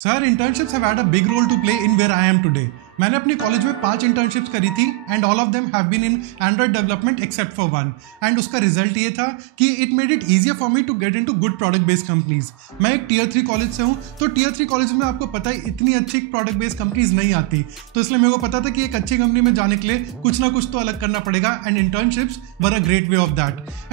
Sir internships have had a big role to play in where I am today. मैंने अपने college में 5 internships करी थी and all of them have been in android development except for one. And उसका result ये था कि it made it easier for me to get into good product based companies. मैं एक टियर 3 कॉलेज से हूँ, तो टियर 3 कॉलेज में आपको पता है इतनी अच्छी प्रोडक्ट बेस्ड कंपनीज नहीं आती, तो इसलिए मेरे को पता था कि एक अच्छी कंपनी में जाने के लिए कुछ ना कुछ तो अलग करना पड़ेगा and internships are a great way of that.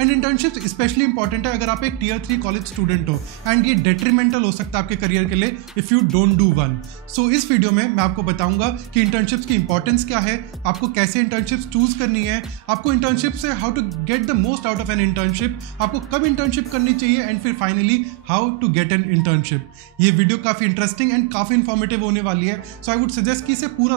And internships specially important है अगर आप एक टियर 3 कॉलेज स्टूडेंट हो, एंड ये डेट्रीमेंटल हो सकता है आपके करियर के लिए if you don't do one. So इस वीडियो में मैं आपको बताऊंगा कि इंटर्नशिप्स की इंपॉर्टेंस क्या है, आपको कैसे इंटर्नशिप्स चूज करनी है, आपको इंटर्नशिप से how to get the most out of an internship, आपको कब इंटर्नशिप करनी चाहिए, एंड फिर finally how to get an internship. ये वीडियो काफी इंटरेस्टिंग एंड काफी इंफॉर्मेटिव होने वाली है, सो आई वुड सजेस्ट कि इसे पूरा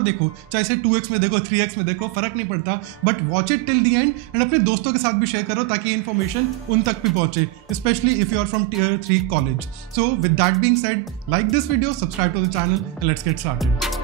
देखो, चाहे इसे 2x में देखो 3x में देखो, फर्क नहीं पड़ता, but watch it till the end and अपने दोस्तों के साथ भी शेयर करो ताकि इन्फॉर्मेशन उन तक भी पहुंचे, specially if you are from tier 3 college. So with that being said, like this video, subscribe to the channel and let's get started.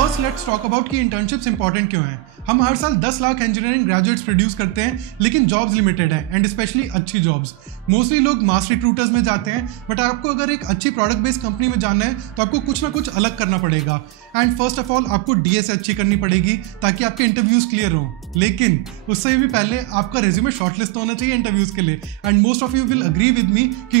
Let's talk about कि इंटर्नशिप्स इंपॉर्टेंट क्यों हैं। हम हर साल 10 लाख इंजीनियरिंग ग्रेजुएट्स प्रोड्यूस करते हैं, लेकिन jobs limited है and specially अच्छी जॉब्स। मोस्टली लोग मास रिक्रूटर्स में जाते हैं, बट आपको अगर एक अच्छी प्रोडक्ट बेस्ड कंपनी में जाना है तो आपको कुछ ना कुछ अलग करना पड़ेगा। एंड फर्स्ट ऑफ ऑल आपको डीएस अच्छी करनी पड़ेगी ताकि आपके इंटरव्यूज क्लियर हो, लेकिन उससे भी पहले आपका रेज्यूमे शॉर्टलिस्ट होना चाहिए इंटरव्यूज के लिए। And most of you will agree with me कि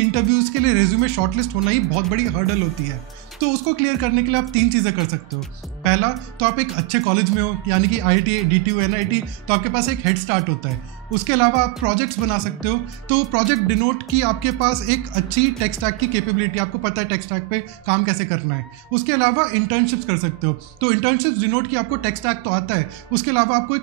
इंटरव्यूज के लिए रेज्यूमे शॉर्टलिस्ट होना ही बहुत बड़ी हर्डल होती है। तो उसको क्लियर करने के लिए आप 3 चीज़ें कर सकते हो। पहला, तो आप एक अच्छे कॉलेज में हो, यानी कि IIT, DTU, NIT, तो आपके पास एक हेड स्टार्ट होता है। उसके अलावा आप प्रोजेक्ट्स बना सकते हो, तो प्रोजेक्ट डिनोट कि आपके पास एक अच्छी टेक स्टैक की कैपेबिलिटी, आपको पता है टेक स्टैक पे काम कैसे करना है। उसके अलावा इंटर्नशिप्स कर सकते हो, तो इंटर्नशिप्स डिनोट कि आपको टेक स्टैक तो आता है, उसके अलावा आपको एक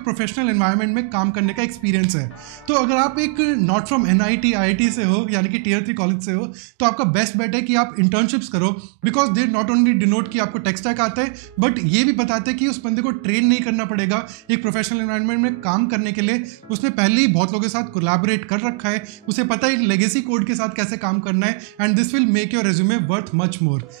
प्रोफेशनल एनवायरनमेंट में काम करने का एक्सपीरियंस है। तो अगर आप एक नॉट फ्रॉम NIT, IIT से हो, यानी कि टियर 3 कॉलेज से हो, तो आपका बेस्ट बेट है कि आप इंटर्नशिप्स करो, because they not only denote कि आपको टेक स्टैक आता है, बट ये भी बताते हैं कि उस बंदे को ट्रेन नहीं करना पड़ेगा एक प्रोफेशनल एनवायरनमेंट में काम करने के लिए। उसने पहले ही बहुत लोगों के साथ कोलैबोरेट कर रखा है, उसे पता है लेगेसी कोड के साथ कैसे काम करना है, and this will make your resume worth much more.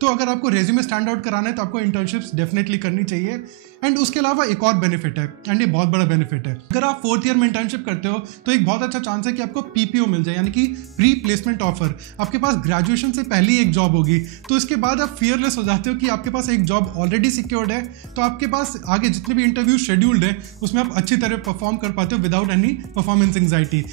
तो अगर आपको रेज्यूमे स्टैंड आउट कराना है तो आपको इंटर्नशिप्स डेफिनेटली करनी चाहिए। एंड उसके अलावा एक और बेनिफिट है, एंड ये बहुत बड़ा बेनिफिट है, अगर आप 4th ईयर में इंटर्नशिप करते हो तो एक बहुत अच्छा चांस है कि आपको PPO मिल जाए, यानी कि प्री प्लेसमेंट ऑफर। आपके पास ग्रेजुएशन से पहले ही एक जॉब होगी, तो इसके बाद आप फियरलेस हो जाते हो कि आपके पास एक जॉब ऑलरेडी सिक्योर्ड है, तो आपके पास आगे जितने भी इंटरव्यू शेड्यूल्ड है उसमें आप अच्छी तरह परफॉर्म कर पाते हो विदाउट एनी परफॉर्मेंस एंग्जाइटी।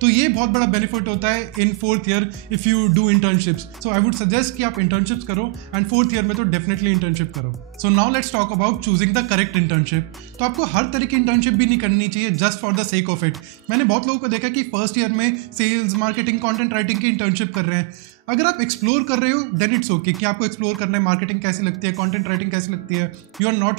तो ये बहुत बड़ा बेनिफिट होता है इन 4th year if you do internships. So I would suggest कि आप इंटर्नशिप्स करो, एंड 4th ईयर में तो डेफिनेटली इंटर्नशिप करो। So now let's talk about choosing the correct internship. तो आपको हर तरह की इंटर्नशिप भी नहीं करनी चाहिए just for the sake of it. मैंने बहुत लोगों को देखा कि फर्स्ट ईयर में सेल्स, मार्केटिंग, कंटेंट राइटिंग की इंटर्नशिप कर रहे हैं। अगर आप एक्सप्लोर कर रहे हो देन इट्स ओके कि आपको एक्सप्लोर करना है, मार्केटिंग कैसी लगती है, कंटेंट राइटिंग कैसी लगती है, यू आर नॉट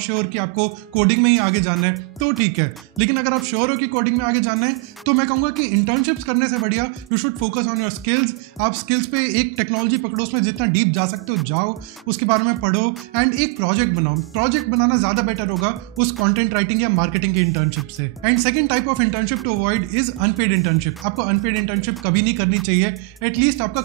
श्योर कि आपको कोडिंग में ही आगे जाना है, तो ठीक है। लेकिन अगर आप श्योर हो कि कोडिंग में आगे जाना है, तो मैं कहूँगा कि इंटर्नशिप्स करने से बढ़िया you should focus on your skills. आप स्किल्स पे एक टेक्नोलॉजी पकड़ो, उसमें जितना डीप जा सकते हो जाओ, उसके बारे में पढ़ो एंड एक प्रोजेक्ट बनाओ। प्रोजेक्ट बनाना ज़्यादा बेटर होगा उस कंटेंट राइटिंग या मार्केटिंग की इंटर्नशिप से। And second type of internship to avoid is unpaid internship. आपको अनपेड इंटर्नशिप कभी नहीं करनी चाहिए, एटलीस्ट आपका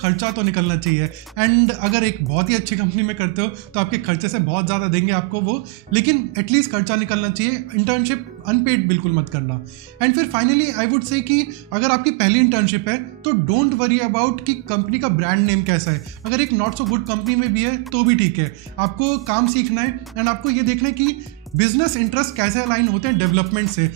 खर्चा तो निकलना चाहिए। एंड अगर एक बहुत ही अच्छी कंपनी में करते हो तो आपके खर्चे से बहुत ज़्यादा देंगे आपको वो, लेकिन एटलीस्ट खर्चा निकलना चाहिए। इंटर्नशिप अनपेड बिल्कुल मत करना। एंड फिर फाइनली आई वुड से कि अगर आपकी पहली इंटर्नशिप है तो डोंट वरी अबाउट कि कंपनी का ब्रांड नेम कैसा है। अगर एक नॉट सो गुड कंपनी में भी है तो भी ठीक है, आपको काम सीखना है एंड आपको ये देखना है कि बिजनेस इंटरेस्ट कैसे अलाइन होते हैं डेवलपमेंट से।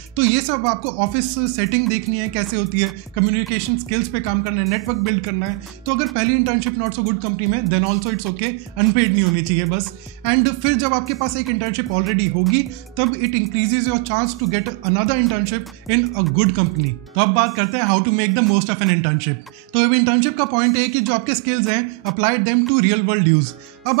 तो ये सब आपको ऑफिस सेटिंग देखनी है कैसे होती है, कम्युनिकेशन स्किल्स पे काम करना है, नेटवर्क बिल्ड करना है। तो अगर पहली internship not so good company में then also it's okay, unpaid नहीं होनी चाहिए बस। एंड फिर जब आपके पास एक इंटर्नशिप ऑलरेडी होगी तब it increases your chance to get another internship in a good company. तो अब बात करते हैं how to make the most of an internship. तो अब इंटर्नशिप का पॉइंट है कि जो आपके स्किल्स हैं applied them to real world use. अब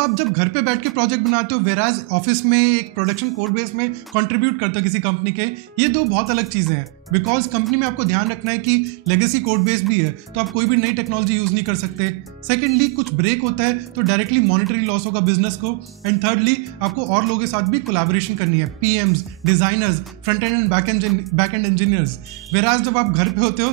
आप जब घर पे बैठ के प्रोजेक्ट बनाते हो, वेराज ऑफिस में एक प्रोडक्शन कोड बेस में कंट्रीब्यूट करते हो किसी कंपनी के, ये दो बहुत अलग चीजें हैं। बिकॉज कंपनी में आपको ध्यान रखना है कि लेगेसी कोड बेस भी है, तो आप कोई भी नई टेक्नोलॉजी यूज नहीं कर सकते। सेकेंडली, कुछ ब्रेक होता है तो डायरेक्टली मॉनिटरी लॉस होगा बिजनेस को। एंड थर्डली, आपको और लोगों के साथ भी कोलैबोरेशन करनी है, PMs, designers, front end and back end engineers. Whereas जब आप घर पे होते हो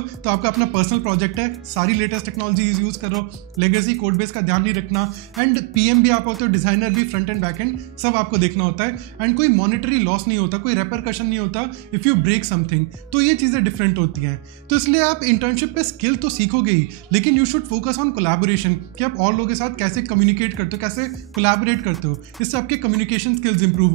तो आपका अपना पर्सनल प्रोजेक्ट है, सारी लेटेस्ट टेक्नोलॉजी यूज करो, लेगेसी कोड बेस का ध्यान नहीं रखना। एंड PM भी आप होते हो, डिजाइनर भी, फ्रंट एंड बैक एंड सब आपको देखना होता है। एंड कोई मॉनिटरी लॉस नहीं होता, कोई रेपरकशन नहीं होता इफ यू ब्रेक समथिंग। तो ये चीज़ें डिफरेंट होती हैं। तो इसलिए आप इंटर्नशिप पे स्किल तो सीखोगे ही, लेकिन you should focus on collaboration, कि आप और लोगों के साथ कैसे कम्युनिकेट करते हो, कैसे कोलैबोरेट करते हो। इससे आपके कम्युनिकेशन स्किल्स इंप्रूव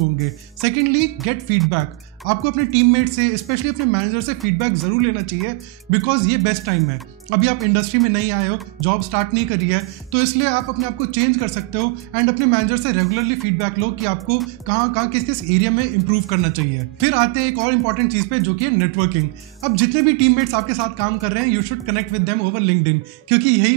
होंगे। Secondly, gate feedback. आपको अपने टीममेट से, स्पेशली अपने मैनेजर से फीडबैक ज़रूर लेना चाहिए, बिकॉज ये बेस्ट टाइम है। अभी आप इंडस्ट्री में नहीं आए हो, जॉब स्टार्ट नहीं करी है, तो इसलिए आप अपने आप को चेंज कर सकते हो एंड अपने मैनेजर से रेगुलरली फीडबैक लो कि आपको कहाँ किस एरिया में इंप्रूव करना चाहिए। फिर आते हैं एक और इंपॉर्टेंट चीज़ पे, जो कि है नेटवर्किंग। अब जितने भी टीममेट्स आपके साथ काम कर रहे हैं, you should connect with them over LinkedIn, क्योंकि यही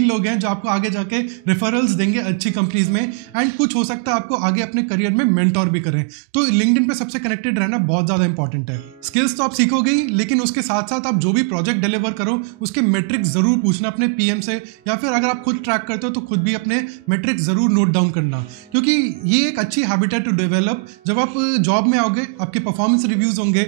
लोग हैं जो आपको आगे जाके रेफरल्स देंगे अच्छी कंपनीज में, एंड कुछ हो सकता है आपको आगे अपने करियर में मेंटोर भी करें। तो लिंक्डइन पे सबसे कनेक्टेड रहना बहुत ज़्यादा इंपॉर्टेंट है। स्किल्स तो आप सीखोगे ही, लेकिन उसके साथ साथ आप जो भी प्रोजेक्ट डिलीवर करो उसके मेट्रिक्स जरूर पूछना अपने पीएम से, या फिर अगर आप खुद ट्रैक करते हो तो खुद भी अपने मेट्रिक्स जरूर नोट डाउन करना, क्योंकि ये एक अच्छी हैबिट है टू डेवलप। जब आप जॉब में आओगे, आपके परफॉर्मेंस रिव्यूज होंगे,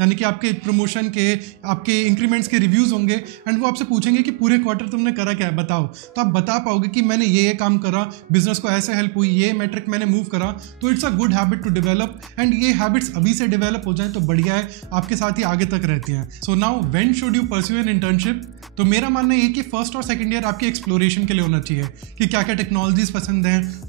यानी कि आपके प्रमोशन के, आपके इंक्रीमेंट्स के रिव्यूज होंगे, एंड वो आपसे पूछेंगे कि पूरे क्वार्टर तुमने करा क्या है, बताओ। तो आप बता पाओगे कि मैंने ये काम करा, बिजनेस को ऐसे हेल्प हुई, ये मैट्रिक मैंने मूव करा। तो it's a good habit to develop, and ये हैबिट्स अभी से डेवलप हो जाए तो बढ़िया है, आपके साथ ही आगे तक रहती हैं। So now when should you pursue N internship? तो मेरा मानना ये कि फर्स्ट और सेकंड ईयर आपकी एक्सप्लोरेशन के लिए होना चाहिए कि क्या क्या टेक्नोलॉजीज पसंद हैं,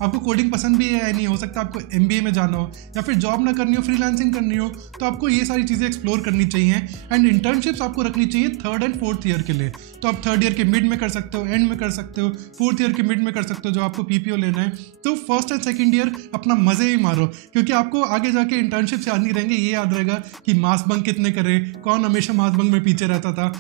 आपको कोडिंग पसंद भी है या नहीं, हो सकता है आपको MBA में जाना हो, या फिर जॉब ना करनी हो, फ्रीलांसिंग करनी हो, तो आपको ये सारी चीज़ें एक्सप्लोर करनी चाहिए। एंड इंटर्नशिप्स आपको रखनी चाहिए 3rd एंड 4th ईयर के लिए। तो आप 3rd ईयर के मिड में कर सकते हो, एंड में कर सकते हो, 4th ईयर के मिड में कर सकते हो जो आपको PPO लेना है। तो फर्स्ट एंड सेकंड ईयर अपना मजे ही मारो, क्योंकि आपको आगे जाके इंटर्नशिप याद नहीं रहेंगे, ये याद रहेगा कि मास बंक कितने करे, कौन हमेशा मास बंक में पीछे रहता था।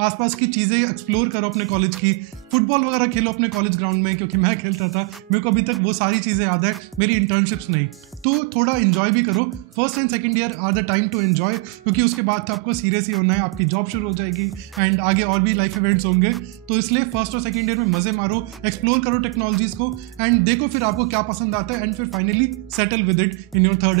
आसपास की चीज़ें एक्सप्लोर करो अपने कॉलेज की, फुटबॉल वगैरह खेलो अपने कॉलेज ग्राउंड में, क्योंकि मैं खेलता था, मेरे को अभी तक वो सारी चीज़ें याद है, मेरी इंटर्नशिप्स नहीं। तो थोड़ा एंजॉय भी करो। First and second year are the time to enjoy, क्योंकि उसके बाद तो आपको सीरियस ही होना है, आपकी जॉब शुरू हो जाएगी एंड आगे और भी लाइफ इवेंट्स होंगे। तो इसलिए फर्स्ट और सेकंड ईयर में मजे मारो, एक्सप्लोर करो टेक्नोलॉजीज को, एंड देखो फिर आपको क्या पसंद आता है, एंड फिर finally settle with it in your 3rd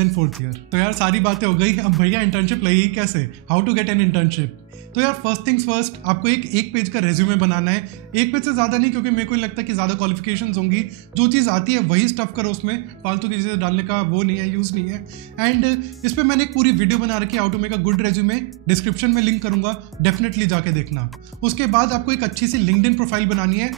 and 4th year. तो यार सारी बातें हो गई, अब भैया इंटर्नशिप लगेगी कैसे, how to get an internship. तो यार फर्स्ट थिंग्स फर्स्ट, आपको एक पेज का रेज्यूमे बनाना है। एक पेज से ज़्यादा नहीं, क्योंकि मेरे को लगता है कि ज़्यादा क्वालिफिकेशंस होंगी। जो चीज़ आती है वही स्टफ करो, उसमें फालतू की चीज़ें डालने का वो नहीं है, यूज़ नहीं है। एंड इस पर मैंने एक पूरी वीडियो बना रखी है, how to make a good resume, description में लिंक करूंगा, डेफिनेटली जाके देखना। उसके बाद आपको एक अच्छी सी लिंक्डइन प्रोफाइल बनानी है,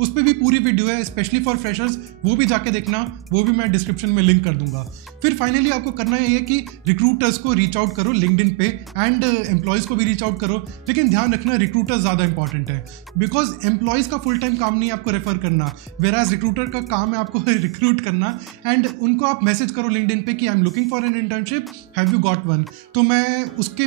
उस पर भी पूरी वीडियो है स्पेशली फॉर फ्रेशर्स, वो भी जाके देखना, वो भी मैं डिस्क्रिप्शन में लिंक कर दूंगा। फिर फाइनली आपको करना ये है कि रिक्रूटर्स को रीच आउट करो लिंक्डइन पे, एंड एम्प्लॉयज़ को भी रीच आउट करो, लेकिन ध्यान रखना रिक्रूटर्स ज़्यादा इंपॉर्टेंट है, बिकॉज एम्प्लॉयज़ का फुल टाइम काम नहीं आपको रेफर करना, वेराज रिक्रूटर का काम है आपको रिक्रूट करना। एंड उनको आप मैसेज करो लिंक्डइन पे कि I am looking for an internship, have you got one. तो मैं उसके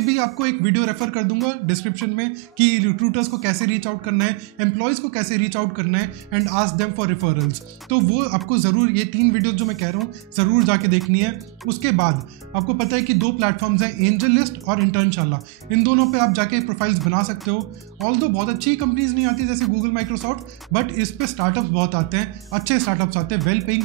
भी आपको एक वीडियो रेफर कर दूंगा डिस्क्रिप्शन में कि रिक्रूटर्स को कैसे रीच आउट करना है, एम्प्लॉयज़ को कैसे रीच आउट करना है, and ask them for referrals. तो वो आपको ज़रूर, ये 3 वीडियोज जो मैं कह रहा हूँ ज़रूर जाके देखनी है। उसके बाद आपको पता है कि 2 प्लेटफॉर्म्स हैं, एंजल लिस्ट और इंटर्नशाला। इन दोनों पे आप जाके प्रोफाइल्स बना सकते हो। ऑल्दो बहुत अच्छी कंपनीज नहीं आती जैसे गूगल, माइक्रोसॉफ्ट, बट इस पे स्टार्टअप्स बहुत आते हैं, अच्छे स्टार्टअप्स आते हैं, वेल पेइंग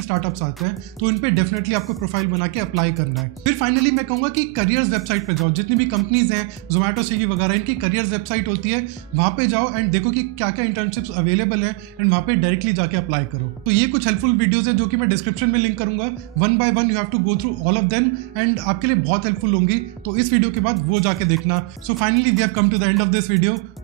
स्टार्टअप्स आते हैं, तो इन पे डेफिनेटली आपको प्रोफाइल बना के अप्लाई करना है। फिर फाइनली मैं कहूँगा कि करियर्स वेबसाइट पे जाओ, जितनी भी कंपनीज हैं, जोमेटो, स्विगी वगैरह, इनकी करियर्स वेबसाइट होती है, वहाँ पे जाओ एंड देखो कि क्या क्या इंटर्नशिप्स अवेलेबल है, एंड वहाँ पे डायरेक्टली जाके अप्लाई करो। तो ये कुछ हेल्पफुल वीडियोज है जो कि मैं डिस्क्रिप्शन में लिंक करूंगा, 1 by 1 you have to go through all of them, and आपके लिए बहुत हेल्पफुल होंगी। तो इस वीडियो के बाद वो जाके देखना। So finally we have come to the end of this video.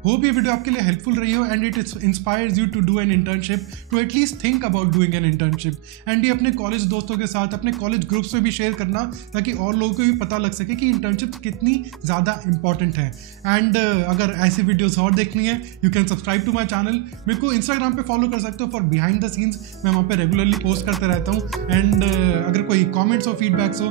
Hope ये वीडियो आपके लिए हेल्पफुल रही हो, and it inspires you to do an internship, to at least think about doing an internship. And ये अपने कॉलेज दोस्तों के साथ, अपने कॉलेज ग्रुप्स में भी शेयर करना, ताकि और लोगों को भी पता लग सके कि इंटर्नशिप कितनी ज़्यादा इंपॉर्टेंट है। एंड अगर ऐसी वीडियोस और देखनी है, you can subscribe to my channel. मेरे को इंस्टाग्राम पे फॉलो कर सकते हो फॉर बिहाइंड द सीन्स, मैं वहाँ पे रेगुलरली पोस्ट करते रहता हूँ। एंड अगर कोई कमेंट्स हो, फीडबैक्स हो,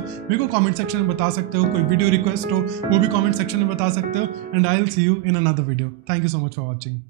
मेरे को कमेंट सेक्शन में बता सकते हो, कोई वीडियो रिक्वेस्ट हो वो भी कमेंट सेक्शन में बता सकते हो, and I will see you in another video. Thank you so much for watching.